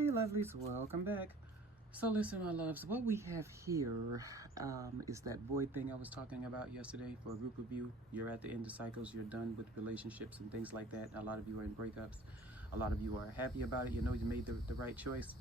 Hey lovelies, welcome back. So listen, my loves, what we have here is that void thing I was talking about yesterday. For a group of you, you're at the end of cycles, you're done with relationships and things like that. A lot of you are in breakups. A lot of you are happy about it. You know you made the right choice.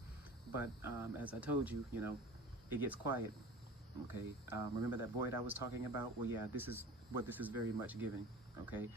But as I told you, it gets quiet. Okay, remember that void I was talking about? Well, yeah, this is what this is very much giving. Okay,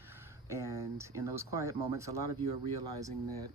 and in those quiet moments, a lot of you are realizing that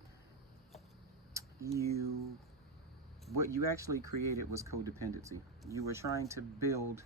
what you actually created was codependency. You were trying to build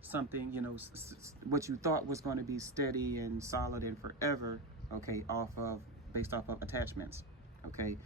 something, what you thought was going to be steady and solid and forever, okay, based off of attachments, okay.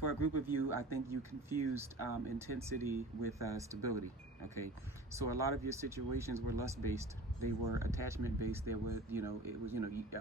For a group of you, I think you confused intensity with stability, okay. So a lot of your situations were lust-based. They were attachment-based. They were, it was,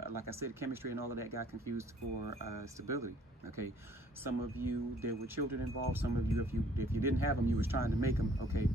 like I said, chemistry and all of that got confused for stability, okay. Some of you, there were children involved. Some of you, if you didn't have them, you was trying to make them, okay.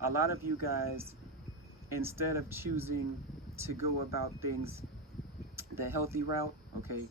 A lot of you guys, instead of choosing to go about things the healthy route, okay,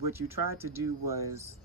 what you tried to do was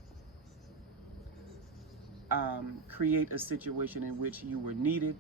create a situation in which you were needed.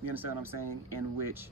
You understand what I'm saying? In which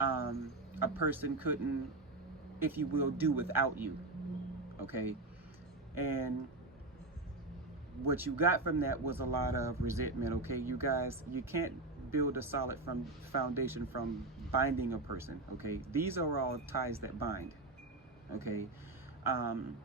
a person couldn't, if you will, do without you, okay? And what you got from that was a lot of resentment, okay? You guys, you can't build a solid foundation from binding a person, okay? These are all ties that bind, okay? And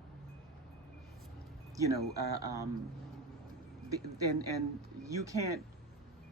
you can't,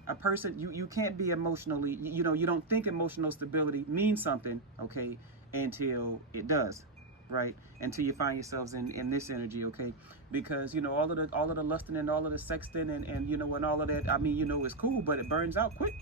a person, you can't be emotionally, you don't think emotional stability means something, okay, until it does, right? Until you find yourselves in this energy, okay? Because all of the lusting and all of the sexting and and all of that, I mean, it's cool, but it burns out quick.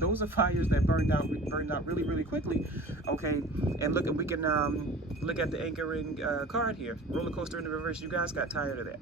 Those are fires that burned out really, really quickly, okay? And look, we can look at the anchoring card here, roller coaster in the reverse. You guys got tired of that.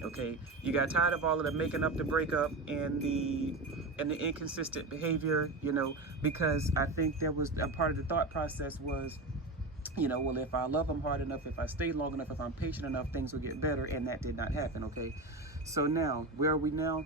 Okay, you got tired of all of the making up the breakup and the inconsistent behavior, because I think there was a part of the thought process was, well, if I love them hard enough, if I stay long enough, if I'm patient enough, things will get better, and that did not happen, okay? So now, where are we now?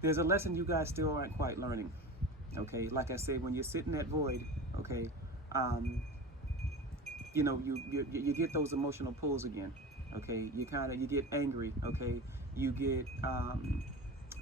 There's a lesson you guys still aren't quite learning, okay? Like I said, when you're sitting at void, okay, you get those emotional pulls again, okay? You get angry, okay? You get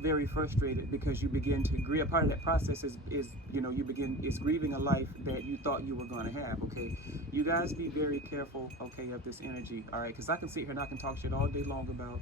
very frustrated because you begin to grieve. A part of that process is it's grieving a life that you thought you were going to have, okay? You guys be very careful, okay, of this energy, all right? Because I can sit here and I can talk shit all day long about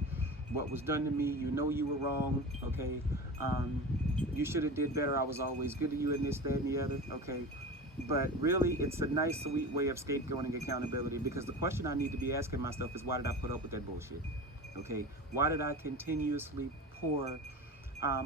what was done to me. You were wrong, okay? You should have did better. I was always good to you in this, that, and the other, okay? But really, it's a nice, sweet way of scapegoating accountability, because the question I need to be asking myself is, why did I put up with that bullshit? Okay? Why did I continuously pour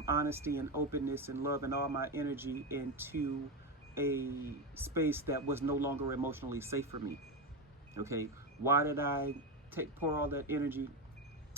honesty and openness and love and all my energy into a space that was no longer emotionally safe for me? Okay? Why did I pour all that energy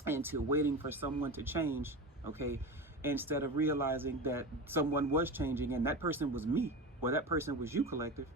into waiting for someone to change, okay, instead of realizing that someone was changing and that person was me, or that person was you, collective,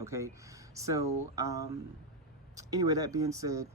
okay? So anyway, that being said,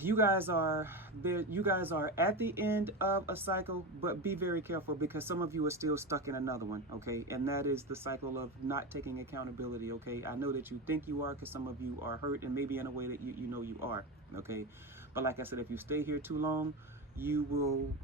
you guys are there. You guys are at the end of a cycle, but be very careful, because some of you are still stuck in another one, okay? And that is the cycle of not taking accountability, okay? I know that you think you are, because some of you are hurt, and maybe in a way that you know you are, okay? But like I said, if you stay here too long, you will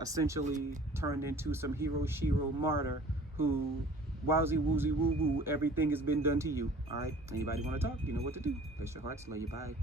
essentially turn into some hero shiro martyr who wowsy woozy woo woo, everything has been done to you. All right, anybody want to talk, you know what to do. Bless your hearts, love you, bye.